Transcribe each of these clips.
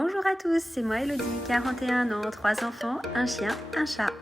Bonjour à tous, c'est moi Elodie, 41 ans, 3 enfants, un chien, un chat.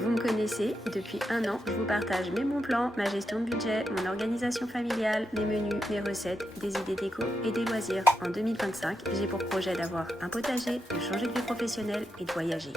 Vous me connaissez, depuis 1 an, je vous partage mes bons plans, ma gestion de budget, mon organisation familiale, mes menus, mes recettes, des idées déco et des loisirs. En 2025, j'ai pour projet d'avoir un potager, de changer de vie professionnelle et de voyager.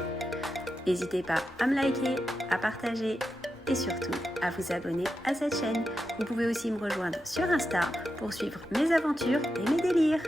N'hésitez pas à me liker, à partager et surtout à vous abonner à cette chaîne. Vous pouvez aussi me rejoindre sur Insta pour suivre mes aventures et mes délires.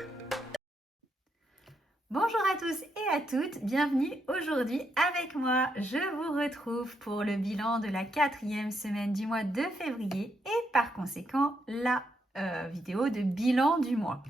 Bonjour à tous et à toutes, bienvenue aujourd'hui avec moi. Je vous retrouve pour le bilan de la 4e semaine du mois de février et par conséquent la vidéo de bilan du mois.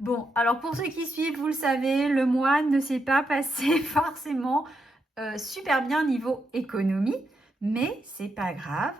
Bon, alors pour ceux qui suivent, vous le savez, le mois ne s'est pas passé forcément super bien niveau économie, mais c'est pas grave.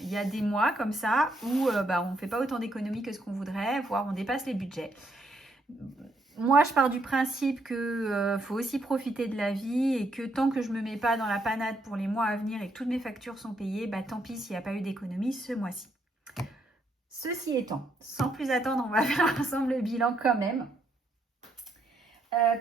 Il y a des mois comme ça où on ne fait pas autant d'économies que ce qu'on voudrait, voire on dépasse les budgets. Moi, je pars du principe qu'il faut aussi profiter de la vie et que tant que je ne me mets pas dans la panade pour les mois à venir et que toutes mes factures sont payées, tant pis s'il n'y a pas eu d'économie ce mois-ci. Ceci étant, sans plus attendre, on va faire ensemble le bilan quand même.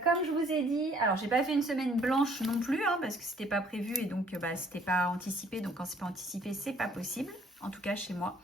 Comme je vous ai dit, alors j'ai pas fait une semaine blanche non plus parce que c'était pas prévu et donc c'était pas anticipé. Donc quand c'est pas anticipé, c'est pas possible, en tout cas chez moi.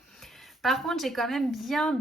Par contre, j'ai quand même bien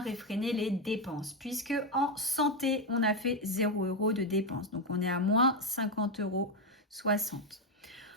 réfréné les dépenses, puisque en santé, on a fait 0 € de dépenses. Donc, on est à moins 50,60 €.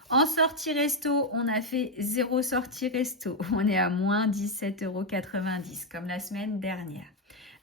En sortie resto, on a fait 0 sortie resto. On est à moins 17,90 € comme la semaine dernière.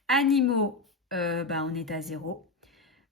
Animaux, on est à 0.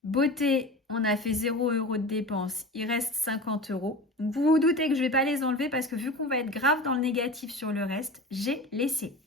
Beauté, on a fait 0 € de dépenses, il reste 50 €. Vous vous doutez que je ne vais pas les enlever parce que vu qu'on va être grave dans le négatif sur le reste, j'ai laissé.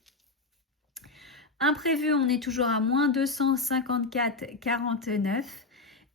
Imprévu, on est toujours à moins 254,49 €.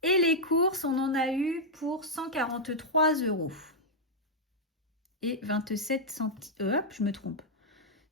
Et les courses, on en a eu pour 143 € et 27 centimes. Hop, je me trompe.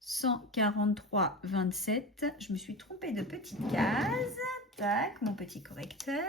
143,27. Je me suis trompée de petite case. Tac, mon petit correcteur.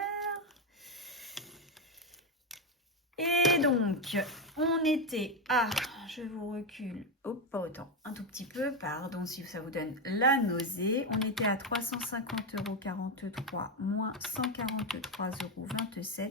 Et donc, on était à, je vous recule, pas autant, un tout petit peu, pardon si ça vous donne la nausée. On était à 350,43 € moins 143,27 €.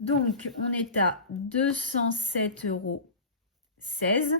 Donc, on est à 207,16 €.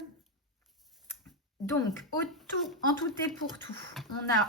Donc, en tout et pour tout, on a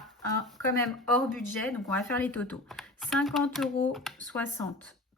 quand même hors budget, donc on va faire les totaux. 50,60 €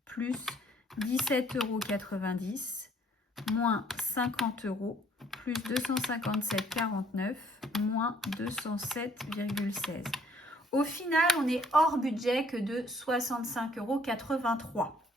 plus 17,90 € moins 50 € plus 257,49 € moins 207,16 €. Au final, on est hors budget que de 65,83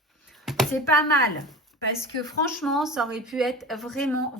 €. C'est pas mal parce que franchement, ça aurait pu être vraiment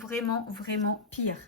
pire.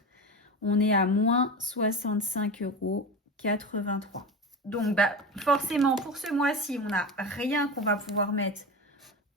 On est à moins 65,83 €. Donc, forcément, pour ce mois-ci, on n'a rien qu'on va pouvoir mettre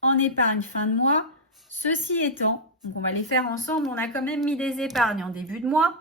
en épargne fin de mois. Ceci étant, donc on va les faire ensemble. On a quand même mis des épargnes en début de mois.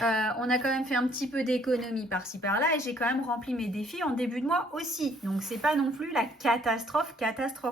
On a quand même fait un petit peu d'économie par-ci par-là et j'ai quand même rempli mes défis en début de mois aussi. Donc, c'est pas non plus la catastrophe.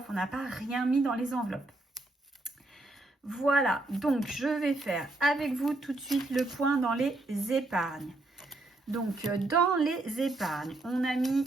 On n'a pas rien mis dans les enveloppes. Voilà, donc je vais faire avec vous tout de suite le point dans les épargnes. Donc, dans les épargnes, on a mis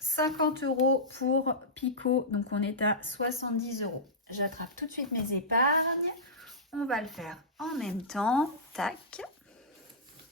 50 € pour Pico, donc on est à 70 €. J'attrape tout de suite mes épargnes. On va le faire en même temps. Tac.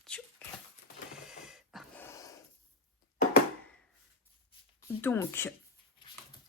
Tchouk. Donc,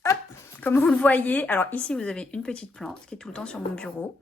hop, comme vous le voyez, alors ici vous avez une petite plante qui est tout le temps sur mon bureau.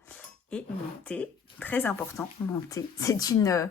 Et mon thé, très important, mon thé, c'est une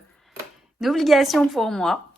obligation pour moi.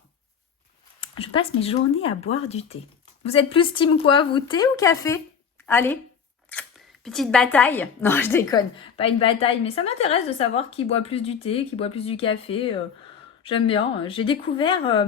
Je passe mes journées à boire du thé. Vous êtes plus team quoi, vous, thé ou café? Allez, petite bataille. Non, je déconne, pas une bataille, mais ça m'intéresse de savoir qui boit plus du thé, qui boit plus du café. J'aime bien. J'ai découvert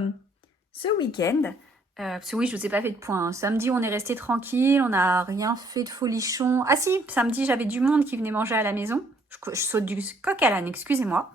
ce week-end, parce que oui, je ne vous ai pas fait de point. Samedi, on est resté tranquille, on n'a rien fait de folichon. Ah si, samedi, j'avais du monde qui venait manger à la maison. Je saute du coq à l'âne, excusez-moi.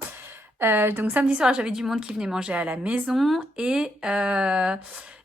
Donc samedi soir, j'avais du monde qui venait manger à la maison. Et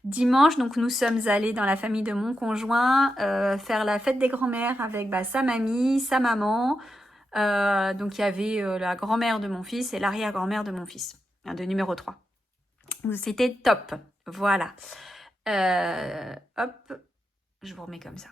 dimanche, donc nous sommes allés dans la famille de mon conjoint faire la fête des grands-mères avec sa mamie, sa maman. Donc il y avait la grand-mère de mon fils et l'arrière-grand-mère de mon fils, de numéro 3. Donc c'était top, voilà. Hop, je vous remets comme ça.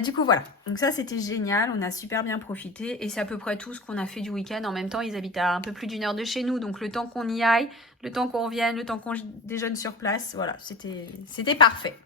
Du coup, voilà. Donc ça, c'était génial. On a super bien profité. Et c'est à peu près tout ce qu'on a fait du week-end. En même temps, ils habitent à un peu plus d'1 heure de chez nous. Donc le temps qu'on y aille, le temps qu'on revienne, le temps qu'on déjeune sur place, voilà, c'était parfait.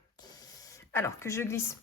Alors, que je glisse.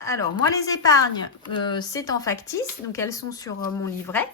Alors, moi, les épargnes, c'est en factice. Donc, elles sont sur mon livret.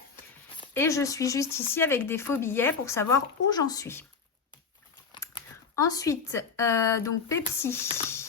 Et je suis juste ici avec des faux billets pour savoir où j'en suis. Ensuite, donc Pepsi.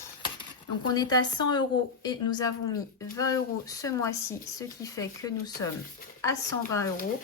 Donc, on est à 100 € et nous avons mis 20 € ce mois-ci, ce qui fait que nous sommes à 120 €.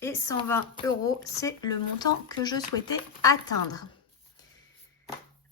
Et 120 €, c'est le montant que je souhaitais atteindre.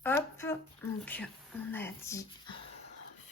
Hop, donc on a dit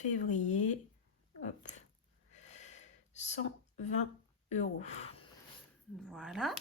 février, hop, 120 €. Voilà.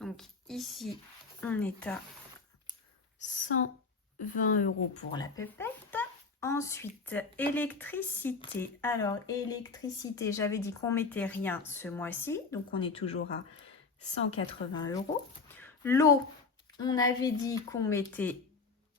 Donc ici, on est à 120 € pour la pépette. Ensuite, électricité. Alors, électricité, j'avais dit qu'on mettait rien ce mois-ci. Donc, on est toujours à 180 €. L'eau, on avait dit qu'on mettait...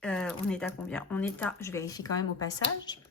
on est à combien? On est à... Je vérifie quand même au passage.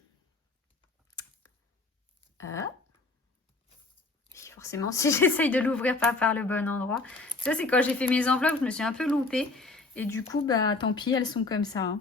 Forcément, si j'essaye de l'ouvrir pas par le bon endroit. Ça, c'est quand j'ai fait mes enveloppes, je me suis un peu loupée. Et du coup, bah tant pis, elles sont comme ça. Hein.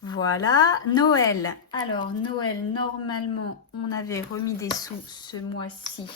Voilà, Noël. Alors, Noël, normalement, on avait remis des sous ce mois-ci.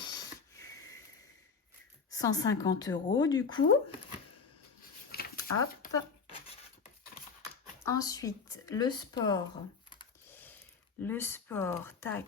150 € du coup. Hop. Ensuite, le sport. Le sport, tac,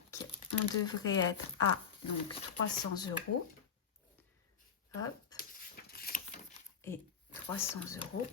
on devrait être à donc 300 €. Hop. Et 300 €.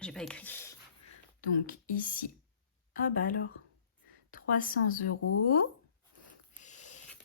J'ai pas écrit. Donc ici, ah bah alors, 300 €.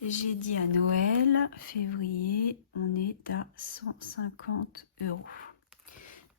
J'ai dit à Noël, février, on est à 150 €.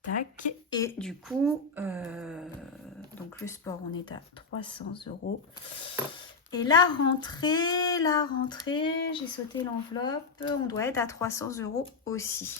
Tac. Et du coup, donc le sport, on est à 300 €. Et la rentrée, j'ai sauté l'enveloppe, on doit être à 300 € aussi.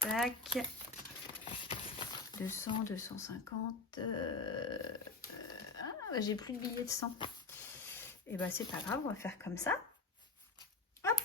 Tac. 200, 250. Bah, j'ai plus de billets de 100. Et bah c'est pas grave, on va faire comme ça. Hop.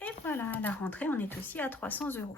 Et voilà, à la rentrée, on est aussi à 300 €.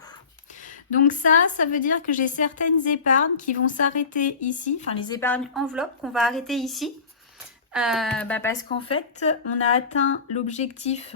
Donc ça veut dire que j'ai certaines épargnes qui vont s'arrêter ici. Enfin, les épargnes enveloppes qu'on va arrêter ici. Parce qu'en fait, on a atteint l'objectif.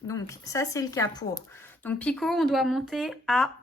Donc ça, c'est le cas pour... Donc Pico, on doit monter à...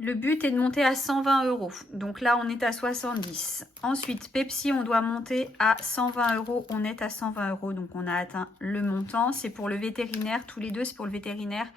Le but est de monter à 120 €. Donc là, on est à 70. Ensuite, Pepsi, on doit monter à 120 €. On est à 120 €. Donc on a atteint le montant. C'est pour le vétérinaire. Tous les deux, c'est pour le vétérinaire,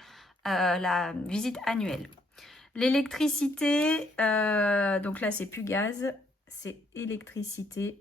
la visite annuelle. L'électricité, donc là, c'est plus gaz. C'est électricité.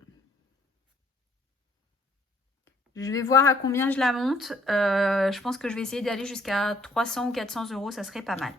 Je vais voir à combien je la monte. Je pense que je vais essayer d'aller jusqu'à 300 ou 400 €. Ça serait pas mal.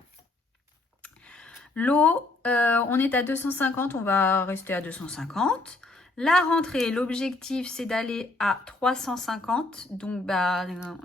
L'eau, on est à 250. On va rester à 250. La rentrée, l'objectif, c'est d'aller à 350. Donc,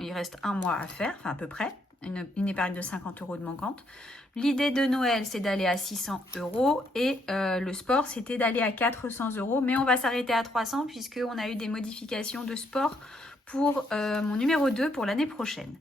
il reste un mois à faire, enfin à peu près. Une épargne de 50 € de manquante. L'idée de Noël, c'est d'aller à 600 € et le sport, c'était d'aller à 400 €. Mais on va s'arrêter à 300 puisqu'on a eu des modifications de sport pour mon numéro 2 pour l'année prochaine.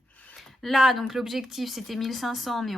Là, donc l'objectif, c'était 1500, mais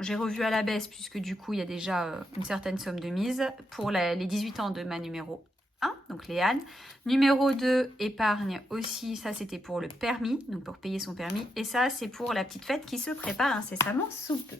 j'ai revu à la baisse puisque du coup, il y a déjà une certaine somme de mise pour les 18 ans de ma numéro 1, donc Léane. Numéro 2, épargne aussi, ça c'était pour le permis, donc pour payer son permis. Et ça, c'est pour la petite fête qui se prépare incessamment sous peu.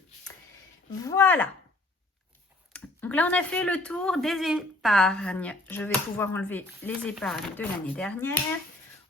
Voilà. Donc là, on a fait le tour des épargnes. Je vais pouvoir enlever les épargnes de l'année dernière.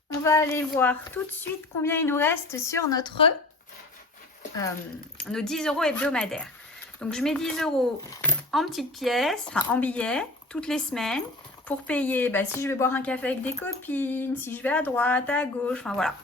On va aller voir tout de suite combien il nous reste sur nos 10 € hebdomadaires. Donc, je mets 10 € en petites pièces, enfin en billets, toutes les semaines pour payer, si je vais boire un café avec des copines, si je vais à droite, à gauche, enfin voilà.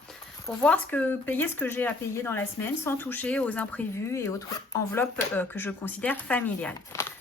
Pour voir payer ce que j'ai à payer dans la semaine sans toucher aux imprévus et autres enveloppes que je considère familiales.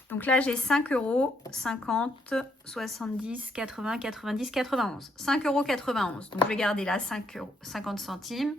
Donc là, j'ai 5 €, 50, 70, 80, 90, 91. 5,91 €. Donc, je vais garder là 5 € 50 centimes.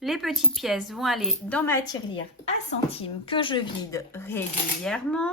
Les petites pièces vont aller dans ma tirelire à centimes que je vide régulièrement.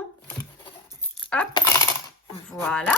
Hop, voilà.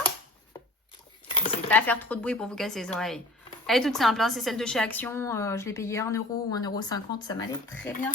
N'essayez pas à faire trop de bruit pour vous casser les oreilles. Elle est toute simple, hein, c'est celle de chez Action. Je l'ai payée 1 € ou 1,50 €. Ça m'allait très bien.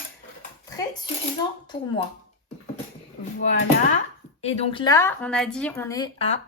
Très suffisant pour moi. Voilà. Et donc là, on a dit on est à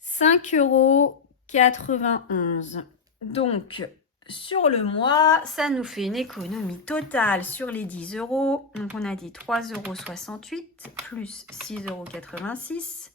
5,91 €. Donc, sur le mois, ça nous fait une économie totale sur les 10 €. Donc, on a dit 3,68 € plus 6,86 €.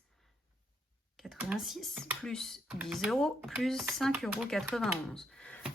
86 plus 10 € plus 5,91 €.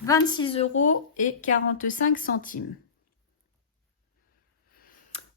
26,45 €.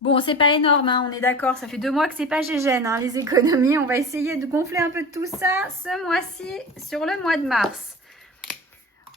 Bon, c'est pas énorme, hein, on est d'accord, ça fait 2 mois que c'est pas gégène, hein, les économies. On va essayer de gonfler un peu de tout ça ce mois-ci sur le mois de mars.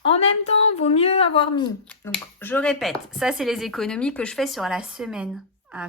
En même temps, vaut mieux avoir mis. Donc, je répète, ça, c'est les économies que je fais sur la semaine, hein,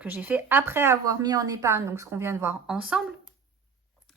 que j'ai fait après avoir mis en épargne, donc ce qu'on vient de voir ensemble,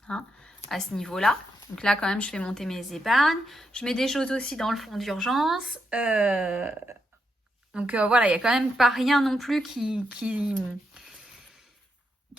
hein, à ce niveau-là. Donc là, quand même, je fais monter mes épargnes. Je mets des choses aussi dans le fonds d'urgence. Donc voilà, il n'y a quand même pas rien non plus qui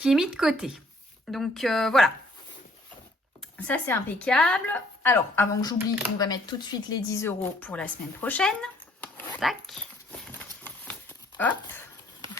est mis de côté. Donc voilà, ça c'est impeccable. Alors, avant que j'oublie, on va mettre tout de suite les 10 € pour la semaine prochaine. Tac. Hop,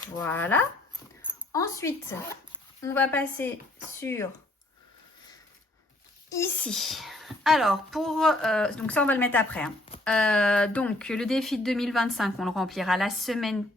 voilà. Ensuite, on va passer sur ici. Alors, donc ça, on va le mettre après. Hein. Donc, le défi de 2025, on le remplira la semaine,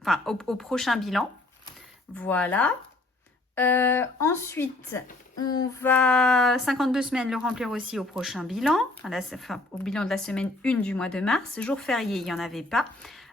enfin, au prochain bilan. Voilà. Ensuite, on va 52 semaines le remplir aussi au prochain bilan, au bilan de la semaine 1 du mois de mars. Jour férié, il n'y en avait pas.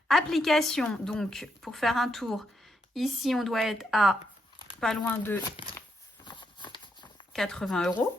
Application, donc, pour faire un tour, ici, on doit être à pas loin de 80 €.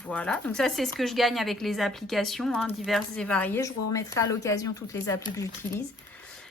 Voilà, donc ça c'est ce que je gagne avec les applications, hein, diverses et variées. Je vous remettrai à l'occasion toutes les applis que j'utilise.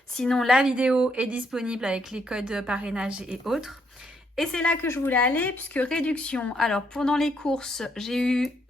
Sinon, la vidéo est disponible avec les codes parrainage et autres. Et c'est là que je voulais aller, puisque réduction. Alors, pendant les courses, j'ai eu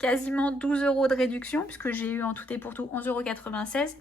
quasiment 12 € de réduction, puisque j'ai eu en tout et pour tout 11,96 €.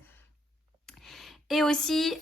Et aussi,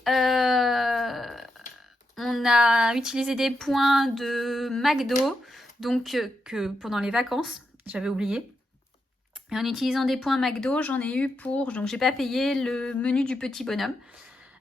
on a utilisé des points de McDo, donc que pendant les vacances, j'avais oublié. Et en utilisant des points McDo, j'en ai eu pour... Donc, j'ai pas payé le menu du petit bonhomme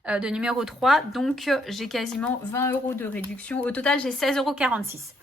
de numéro 3. Donc, j'ai quasiment 20 € de réduction. Au total, j'ai 16,46 €.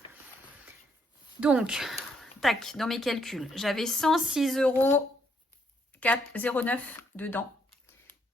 Donc, tac, dans mes calculs, j'avais 106,09 € dedans.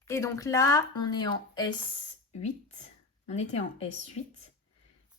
Et donc là, on est en S8. On était en S8.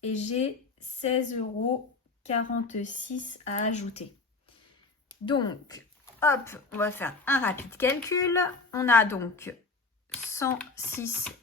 Et j'ai 16,46 € à ajouter. Donc, hop, on va faire un rapide calcul. On a donc 106,09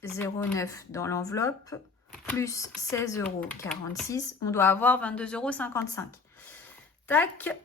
€ dans l'enveloppe, plus 16,46 €. On doit avoir 22,55 €. Tac.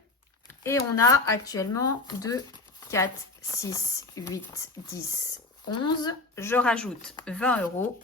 Et on a actuellement 2, 4, 6, 8, 10, 11. Je rajoute 20 €.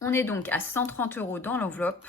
On est donc à 130 € dans l'enveloppe.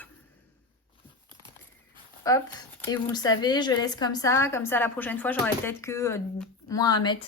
Hop, et vous le savez, je laisse comme ça la prochaine fois, j'aurai peut-être que moins à mettre.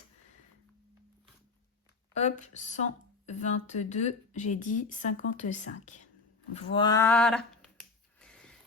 Hop, 122, j'ai dit 55. Voilà.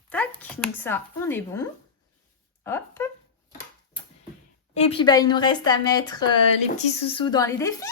Tac, donc ça, on est bon. Hop. Et puis, bah, il nous reste à mettre les petits sous-sous dans les défis.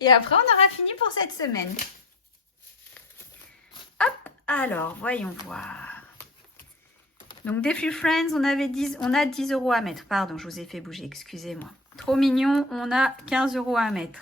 Et après, on aura fini pour cette semaine. Hop, alors, voyons voir. Donc, défi Friends, on a 10 € à mettre. Pardon, je vous ai fait bouger, excusez-moi. Trop mignon, on a 15 € à mettre.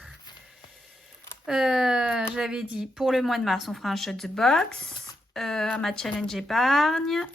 J'avais dit, pour le mois de mars, on fera un shot the box. Ma challenge épargne.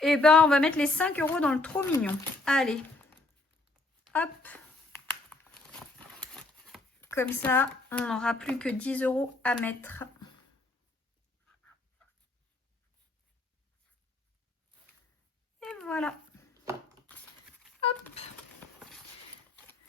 Et ben, on va mettre les 5 € dans le trop mignon. Allez. Hop. Comme ça, on n'aura plus que 10 € à mettre. Et voilà. Hop.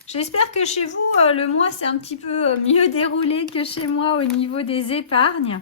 J'espère que chez vous, le mois, c'est un petit peu mieux déroulé que chez moi au niveau des épargnes.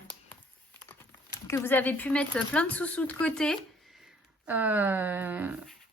Que vous avez pu mettre plein de sous-sous de côté.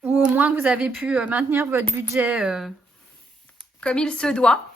ou au moins que vous avez pu maintenir votre budget comme il se doit.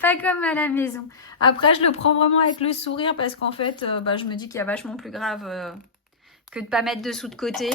Pas comme à la maison. Après, je le prends vraiment avec le sourire parce qu'en fait, je me dis qu'il y a vachement plus grave que de pas mettre de sous de côté.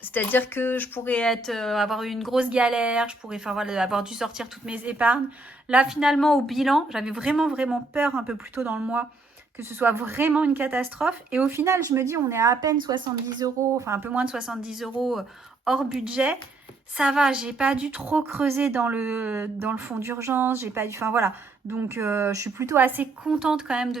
C'est-à-dire que je pourrais avoir eu une grosse galère, je pourrais avoir dû sortir toutes mes épargnes. Là, finalement, au bilan, j'avais vraiment peur un peu plus tôt dans le mois que ce soit vraiment une catastrophe. Et au final, je me dis, on est à peine 70 €, enfin un peu moins de 70 € hors budget. Ça va, j'ai pas dû trop creuser dans le fonds d'urgence, j'ai pas dû, enfin voilà. Donc je suis plutôt assez contente quand même de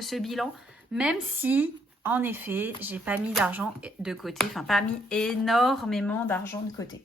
ce bilan, même si en effet, j'ai pas mis d'argent de côté, enfin pas mis énormément d'argent de côté.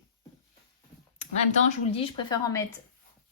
En même temps, je vous le dis, je préfère en mettre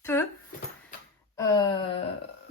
peu,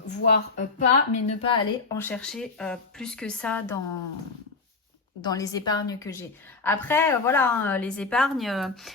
voire pas, mais ne pas aller en chercher plus que ça dans les épargnes que j'ai. Après, voilà, hein, les épargnes,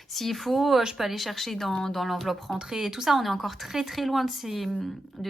s'il faut, je peux aller chercher dans l'enveloppe rentrée et tout ça. On est encore très loin de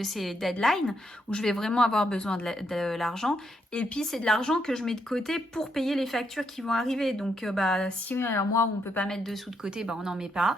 ces deadlines où je vais vraiment avoir besoin de l'argent. Et puis, c'est de l'argent que je mets de côté pour payer les factures qui vont arriver. Donc, si un mois où on ne peut pas mettre de sous de côté, on n'en met pas.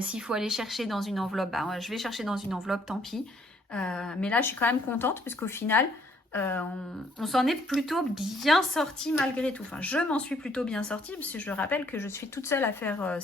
S'il faut aller chercher dans une enveloppe, je vais chercher dans une enveloppe, tant pis. Mais là, je suis quand même contente parce qu'au final, on s'en est plutôt bien sorti malgré tout. Enfin, je m'en suis plutôt bien sortie parce que je rappelle que je suis toute seule à faire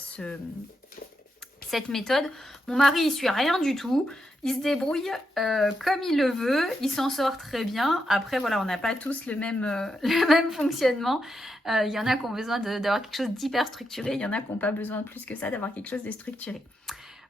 cette méthode. Mon mari, il suit rien du tout. Il se débrouille comme il le veut. Il s'en sort très bien. Après, voilà, on n'a pas tous le même fonctionnement. Il y en a qui ont besoin d'avoir quelque chose d'hyper structuré. Il y en a qui n'ont pas besoin de plus que ça d'avoir quelque chose de structuré.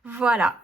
Voilà,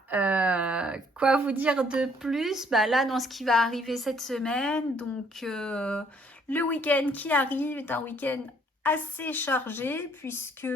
quoi vous dire de plus? Là, dans ce qui va arriver cette semaine, donc le week-end qui arrive est un week-end assez chargé puisque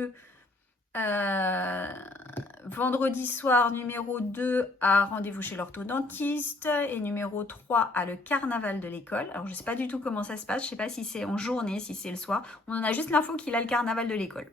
vendredi soir, numéro 2 a rendez-vous chez l'orthodontiste et numéro 3 a le carnaval de l'école. Alors, je ne sais pas du tout comment ça se passe, je ne sais pas si c'est en journée, si c'est le soir. On en a juste l'info qu'il a le carnaval de l'école.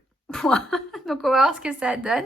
Donc, on va voir ce que ça donne.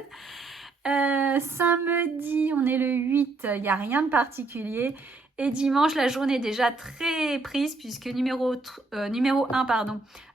Samedi, on est le 8, il n'y a rien de particulier. Et dimanche, la journée est déjà très prise puisque numéro 1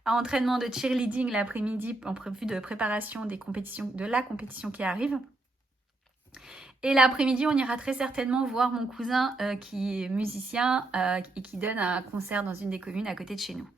a entraînement de cheerleading l'après-midi en prévu de préparation de la compétition qui arrive. Et l'après-midi, on ira très certainement voir mon cousin qui est musicien et qui donne un concert dans une des communes à côté de chez nous.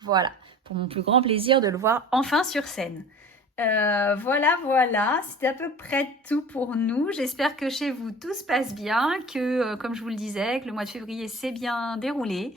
Voilà, pour mon plus grand plaisir de le voir enfin sur scène. Voilà, c'est à peu près tout pour nous. J'espère que chez vous tout se passe bien, que comme je vous le disais, que le mois de février s'est bien déroulé.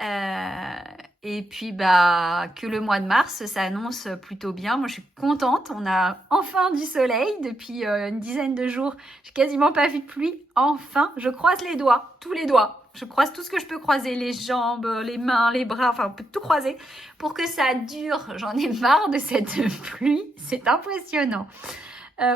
Et puis que le mois de mars s'annonce plutôt bien. Moi je suis contente, on a enfin du soleil depuis une dizaine de jours. J'ai quasiment pas vu de pluie. Enfin, je croise les doigts, tous les doigts. Je croise tout ce que je peux croiser, les jambes, les mains, les bras, enfin on peut tout croiser pour que ça dure. J'en ai marre de cette pluie, c'est impressionnant.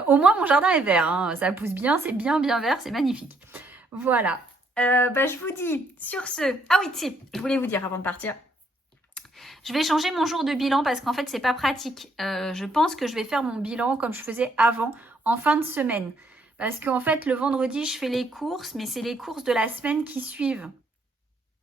Au moins mon jardin est vert, hein. Ça pousse bien, c'est bien vert, c'est magnifique. Voilà. Je vous dis sur ce... Ah oui, si, je voulais vous dire avant de partir. Je vais changer mon jour de bilan parce qu'en fait, c'est pas pratique. Je pense que je vais faire mon bilan comme je faisais avant, en fin de semaine. Parce qu'en fait, le vendredi, je fais les courses, mais c'est les courses de la semaine qui suivent.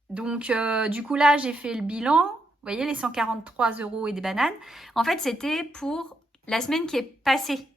Donc, du coup, là, j'ai fait le bilan. Vous voyez, les 143 € et des bananes. En fait, c'était pour la semaine qui est passée.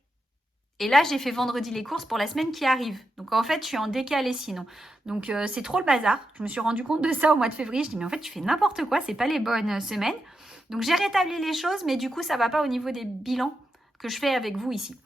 Et là, j'ai fait vendredi les courses pour la semaine qui arrive. Donc, en fait, je suis en décalé sinon. Donc, c'est trop le bazar. Je me suis rendu compte de ça au mois de février. Je dis, mais en fait, tu fais n'importe quoi. C'est pas les bonnes semaines. Donc, j'ai rétabli les choses. Mais du coup, ça va pas au niveau des bilans que je fais avec vous ici.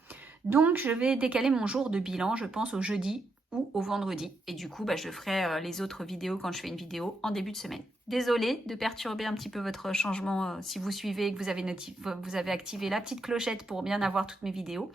Donc, je vais décaler mon jour de bilan, je pense, au jeudi ou au vendredi. Et du coup, je ferai les autres vidéos quand je fais une vidéo en début de semaine. Désolée de perturber un petit peu votre changement si vous suivez et que vous avez activé la petite clochette pour bien avoir toutes mes vidéos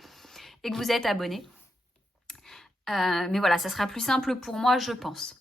et que vous êtes abonné. Mais voilà, ça sera plus simple pour moi, je pense.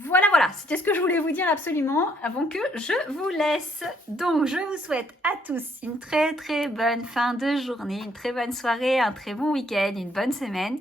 Voilà, c'était ce que je voulais vous dire absolument avant que je vous laisse. Donc, je vous souhaite à tous une très bonne fin de journée, une très bonne soirée, un très bon week-end, une bonne semaine.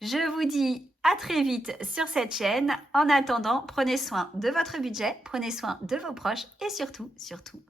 Je vous dis à très vite sur cette chaîne. En attendant, prenez soin de votre budget, prenez soin de vos proches et surtout,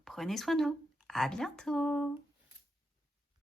prenez soin de vous. À bientôt!